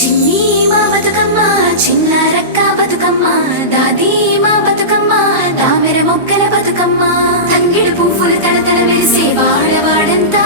చిన్ని మా బతుకమ్మ చిన్న రక్క బతుకమ్మ దాది మా బతుకమ్మ దామెర మొక్కల బతుకమ్మ తంగిడు పువ్వులు తడతడ వెలిసే వాడవాడంతా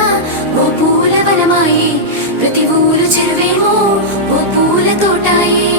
ఓ పూల వనమాయే ప్రతి ఊరు చెరువేమో ఓ పూల తోటాయే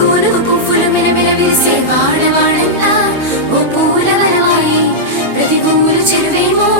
గోరు పువ్వులు మెలమెల వెలిసే వాడవాడంతా ఓ పూల వనమాయే ప్రతి ఊరు చెరువేమో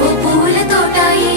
ఓ పూల తోటాయే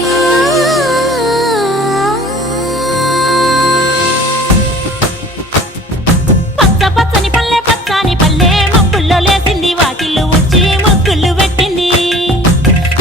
పచ్చని పల్లె పచ్చని పల్లె మబ్బుల్లో లేసింది వాకిళ్ళు ఊడ్చి ముగ్గులు పెట్టింది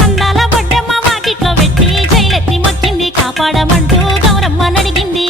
అందాల బొడ్డమ్మ వాకిట్లో పెట్టి జైలెత్తి మొక్కింది కాపాడమంటూ గౌరమ్మ నడిగింది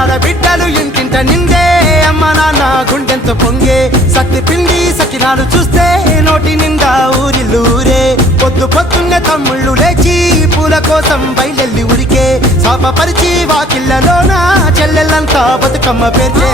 ఆడబిడ్డలు ఇంటింట నిందే అమ్మ నాన్న గుండెంతో పొంగే సత్తి పిండి సకినాలు చూస్తే నోటి నిండా ఊరిల్లూరే పొద్దు పొద్దున్నే తమ్ముళ్ళు లేచి పూల కోసం బయలెల్లి ఉరికే శాపపరిచి వాకిళ్ళలోన చెల్లెళ్ళంతా బతుకమ్మ పేర్చే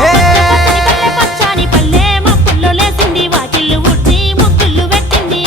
పచ్చని పల్లె మబ్బుల్లో లేసింది వాకిళ్ళు ఊడ్చి ముగ్గులు పెట్టింది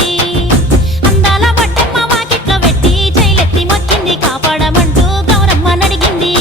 అందాల బొడ్డమ్మ వాకిట్లో పెట్టి జైలెత్తి మొక్కింది కాపాడమంటూ గౌరమ్మ నడిగింది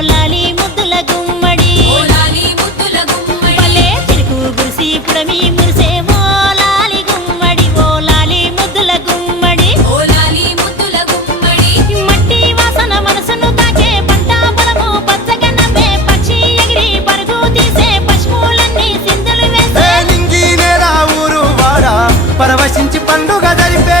పరవశించి పండుగ జరిపే